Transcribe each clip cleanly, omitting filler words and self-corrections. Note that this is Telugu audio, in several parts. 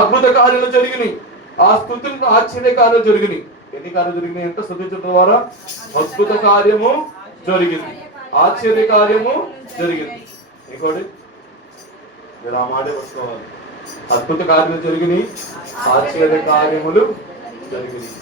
అద్భుత కార్యాలు జరిగినాయి. ఆ స్తుతులకు ఆశ్చర్య కార్యాలు జరిగినాయి. ఎన్ని కార్యాలు జరిగినాయి అంటే స్తుతించడం ద్వారా అద్భుత కార్యము జరిగింది, ఆశ్చర్య కార్యము జరిగింది. ఇంకోటి మీరు ఆ మాటే పట్టుకోవాలి. అద్భుత కార్యాలు జరిగినాయి, ఆశ్చర్య కార్యములు జరిగినాయి.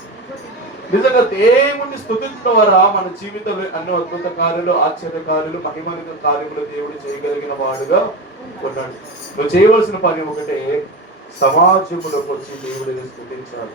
నిజంగా దేవుణ్ణి స్తుతించడం ద్వారా మన జీవితంలో అన్ని అద్భుత కార్యాలు, ఆశ్చర్య కార్యాలు, మహిమానిత కార్యములు దేవుడు చేయగలిగిన వాడుగా ఉన్నాడు. నువ్వు చేయవలసిన పని ఒకటే, సమాజంలోకి వచ్చి దేవుడిని స్తుతించాలి.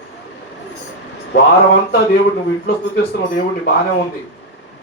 వారం అంతా దేవుడు, నువ్వు ఇంట్లో స్తుతిస్తున్నావు దేవుడిని, బాగానే ఉంది.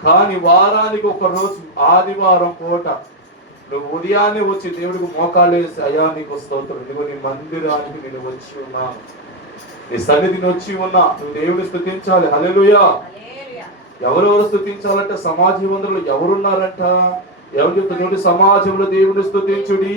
కానీ వారానికి ఒక రోజు ఆదివారం పూట నువ్వు ఉదయాన్నే వచ్చి దేవుడికి మోకాళ్ళు వేసి, అయ్యా నీకు స్తోత్రం, ఇదిగో నీ మందిరానికి నేను వచ్చి ఉన్నాను, నీ సన్నిధిని వచ్చి ఉన్నా, నువ్వు దేవుడిని స్తుతించాలి. హల్లెలూయా. ఎవరెవరు స్తుతించాలంటే సమాజ మందిరంలో ఎవరున్నారంట? ఎవరు చెప్తున్నారు? సమాజంలో దేవుని స్తుతించుడి,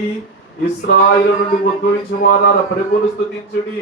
ఇశ్రాయేలు నుండి ఉద్భవించిన వారా ప్రభువును స్తుతించుడి.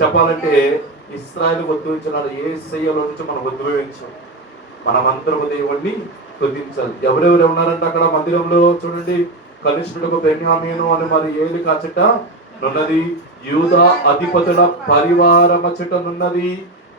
చెప్పాలంటే ఇశ్రాయేలు ఉద్భవించినారు, యేసయ్యలో నుంచి మనం ఉద్భవించాం. మనమందరము దేవుణ్ణి స్తుతించాలి. ఎవరెవరు ఉన్నారంటే అక్కడ మందిరంలో చూడండి, కనిష్ఠుడు బెన్యామీను అని మరి ఏలి కాచట నున్నది, యూదా అధిపతుల పరివారమచటనున్నది,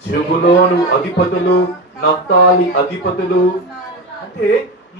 జెబులోను అధిపతులు, నఫ్తాలి అధిపతులు. అంటే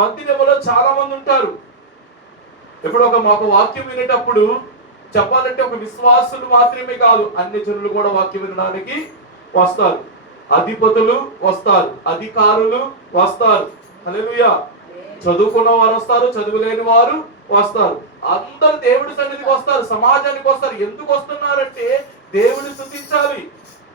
మందిరంలో చాలా మంది ఉంటారు. ఇప్పుడు ఒక వాక్యం వినేటప్పుడు చెప్పాలంటే ఒక విశ్వాసులు మాత్రమే కాదు, అన్ని జనులు కూడా వాక్యం వినడానికి వస్తారు. అధిపతులు వస్తారు, అధికారులు వస్తారు. హల్లెలూయా. చదువుకున్న వారు వస్తారు, చదువులేని వారు వస్తారు. అందరు దేవుడి సన్నిధికి వస్తారు, సమాజానికి వస్తారు. ఎందుకు వస్తున్నారంటే దేవుడిని స్తుతించాలి.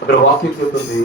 అక్కడ వాక్యం చెబుతుంది,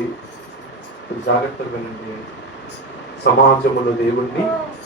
జాగ్రత్తగా వినండి, సమాజంలో దేవుణ్ణి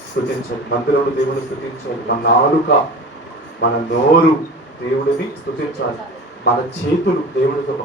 స్తుతించాలి, మందిరంలో దేవుడిని స్తుతించాలి. మన నాలుక, మన నోరు దేవుడిని స్తుతించాలి, మన చేతులు దేవుడితో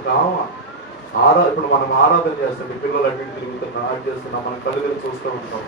ఇప్పుడు మనం ఆరాధన చేస్తాం, పిల్లలు అటు తిరుగుతున్నా అటు చేస్తున్నా, మన కళ్ళు దగ్గర చూస్తూ ఉంటాం.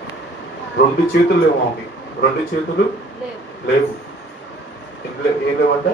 2 చేతులు లేవు అవి, 2 చేతులు లేవు. ఏం లేవంట?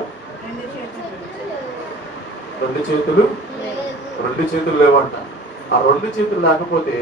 2 చేతులు లేవంట. ఆ 2 చేతులు లేకపోతే,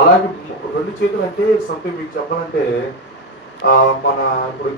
అలాగే 2 చేతులు అంటే సంథింగ్ మీకు చెప్పాలంటే మన ఇప్పుడు